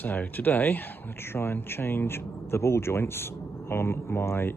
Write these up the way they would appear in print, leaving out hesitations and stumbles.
So today I'm going to try and change the ball joints on my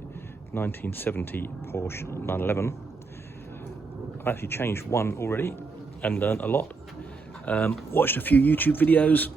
1970 Porsche 911. I've actually changed one already and learned a lot. Watched a few YouTube videos,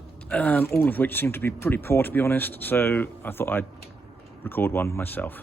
all of which seem to be pretty poor, to be honest, so I thought I'd record one myself.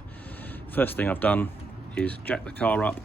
First thing I've done is jack the car up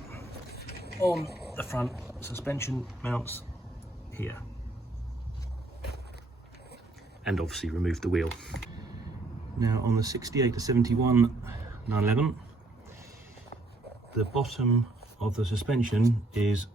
on the front suspension mounts here, and obviously remove the wheel. Now on the 68 to 71 911, the bottom of the suspension is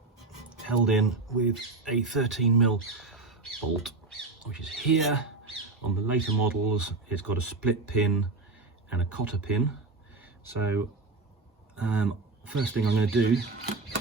held in with a 13mm bolt, which is here. On the later models, it's got a split pin and a cotter pin. So first thing I'm going to do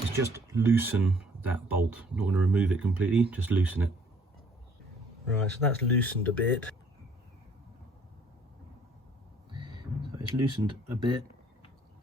is just loosen that bolt. I'm not going to remove it completely, just loosen it. Right, so that's loosened a bit. So it's loosened a bit,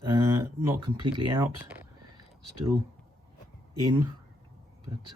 not completely out, still in, but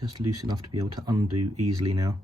just loose enough to be able to undo easily now.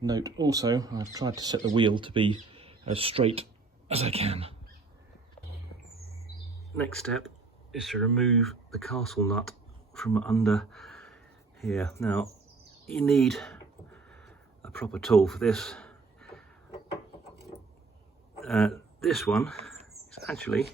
Note also, I've tried to set the wheel to be as straight as I can. Next step is to remove the castle nut from under here. Now, you need a proper tool for this. This one is actually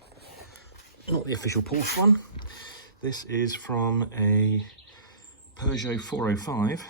not the official Porsche one. This is from a Peugeot 405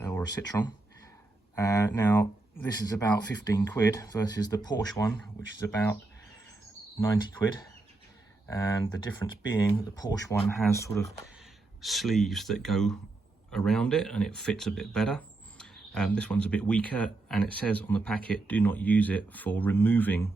or a Citroën. Now this is about 15 quid versus the Porsche one, which is about 90 quid. And the difference being that the Porsche one has sort of sleeves that go around it and it fits a bit better. This one's a bit weaker, and it says on the packet, do not use it for removing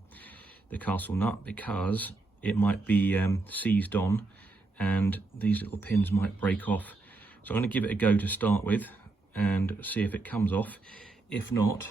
the castle nut because it might be seized on and these little pins might break off. So I'm going to give it a go to start with and see if it comes off. If not,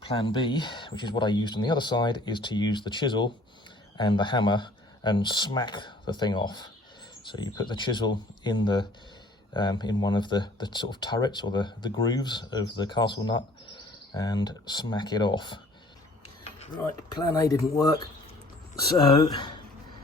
plan B, which is what I used on the other side, is to use the chisel and the hammer and smack the thing off. So you put the chisel in the in one of the sort of turrets or the grooves of the castle nut and smack it off. Right, plan A didn't work, so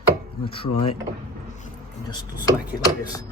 I'm going to try and just smack it like this.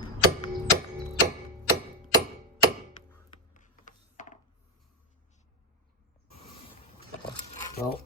Well,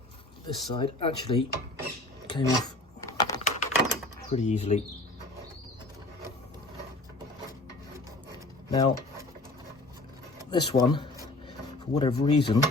this side actually came off pretty easily. Now, this one, for whatever reason,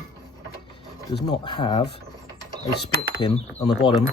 does not have a split pin on the bottom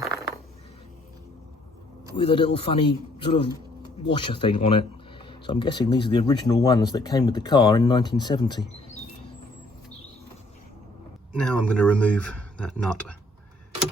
with a little funny sort of washer thing on it. So I'm guessing these are the original ones that came with the car in 1970. Now I'm going to remove that nut. There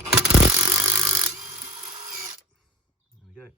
we go.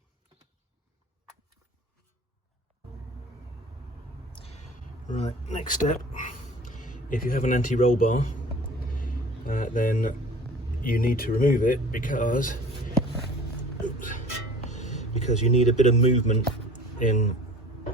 Right, next step, if you have an anti-roll bar, then you need to remove it because you need a bit of movement in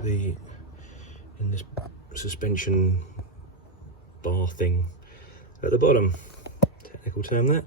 this suspension bar thing at the bottom. Technical term that.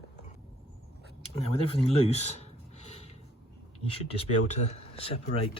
Now with everything loose, you should just be able to separate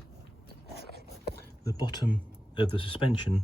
the bottom of the suspension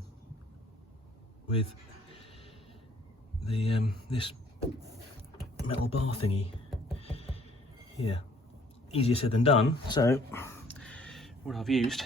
with the this metal bar thingy here. Easier said than done, so what I've used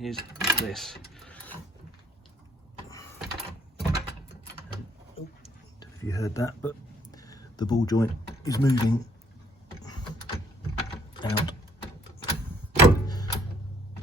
is this. Don't know if you heard that, but the ball joint is moving out.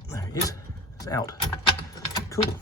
There it is, it's out. Cool.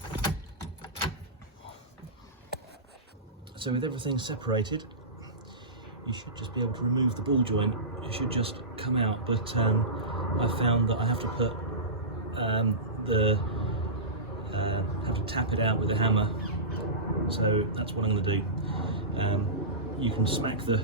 So with everything separated, you should just be able to remove the ball joint. It should just come out, but I found that I have to put have to tap it out with a hammer. So that's what I'm going to do. You can smack the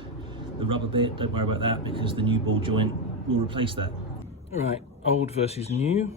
rubber bit, don't worry about that, because the new ball joint will replace that. Right, old versus new.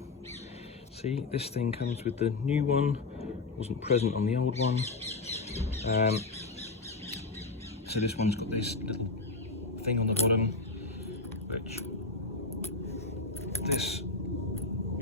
See, this thing comes with the new one, wasn't present on the old one. So this one's got this little thing on the bottom, which this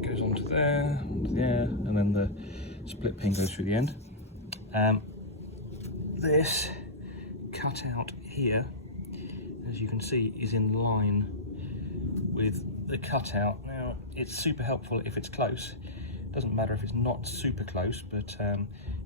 goes onto there, and then the split pin goes through the end. This cutout here, as you can see, is in line with the cutout. Now, it's super helpful if it's close. It doesn't matter if it's not super close, but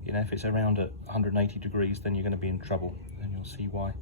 you know, if it's around at 180 degrees, then you're going to be in trouble, and you'll see why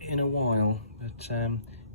in a while. But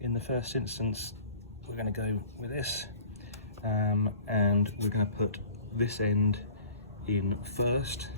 in the first instance, we're going to go with this, and we're going to put this end in first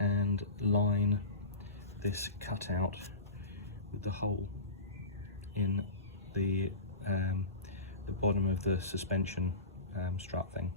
and line this cutout with the hole in the bottom of the suspension strut thing.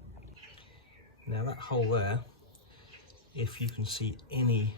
Now that hole there, if you can see any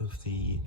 of the, you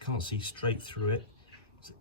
can't see straight through it,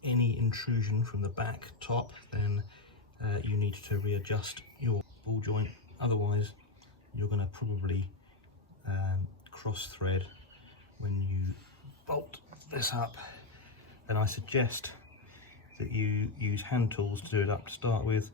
any intrusion from the back top, then you need to readjust your ball joint. Otherwise, you're going to probably cross thread when you bolt this up. And I suggest that you use hand tools to do it up to start with,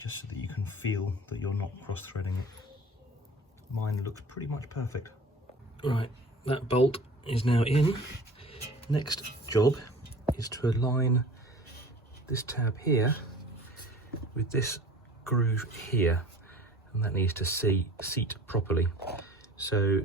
just so that you can feel that you're not cross threading it. Mine looks pretty much perfect. Right, that bolt is now in. Next job is to align this tab here with this groove here, and that needs to seat properly. So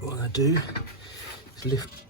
what I do is lift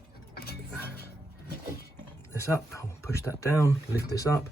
this up, I'll push that down, lift this up,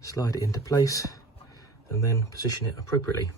slide it into place, and then position it appropriately.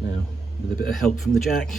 Now, with a bit of help from the jack,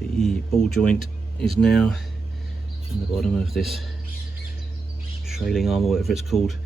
the ball joint is now in the bottom of this trailing arm, or whatever it's called,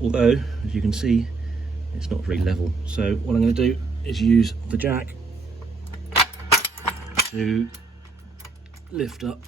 although, as you can see, it's not very level. So what I'm going to do is use the jack to lift up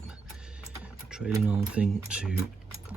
the trailing arm thing to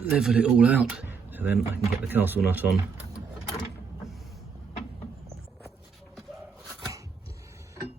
level it all out, and then I can get the castle nut on.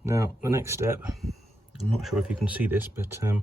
Now the next step, I'm not sure if you can see this, but the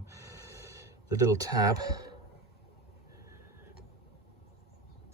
little tab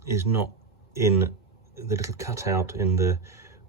is not in the little cutout in the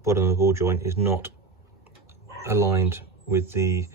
bottom of the ball joint, is not aligned with the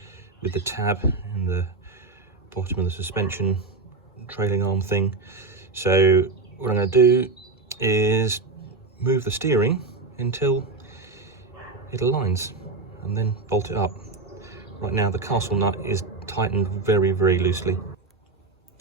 tab in the bottom of the suspension trailing arm thing. So what I'm going to do is move the steering until it aligns and then bolt it up. Right now the castle nut is tightened very, very loosely.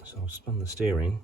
So I've spun the steering,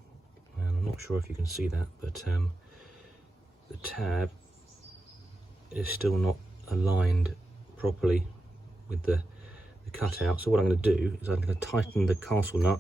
and I'm not sure if you can see that, but the tab is still not aligned properly with the cutout. So what I'm going to do is I'm going to tighten the castle nut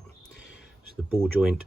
so the ball joint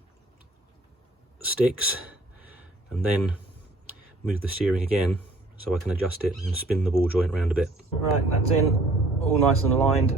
sticks, and then move the steering again so I can adjust it and spin the ball joint around a bit. Right, that's in, all nice and aligned,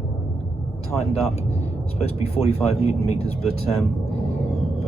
tightened up. It's supposed to be 45 Newton meters, but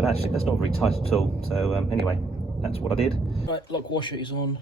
actually that's not very tight at all. So anyway, that's what I did. Right, lock washer is on,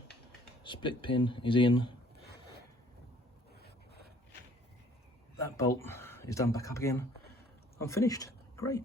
split pin is in. That bolt is done back up again. I'm finished. Great.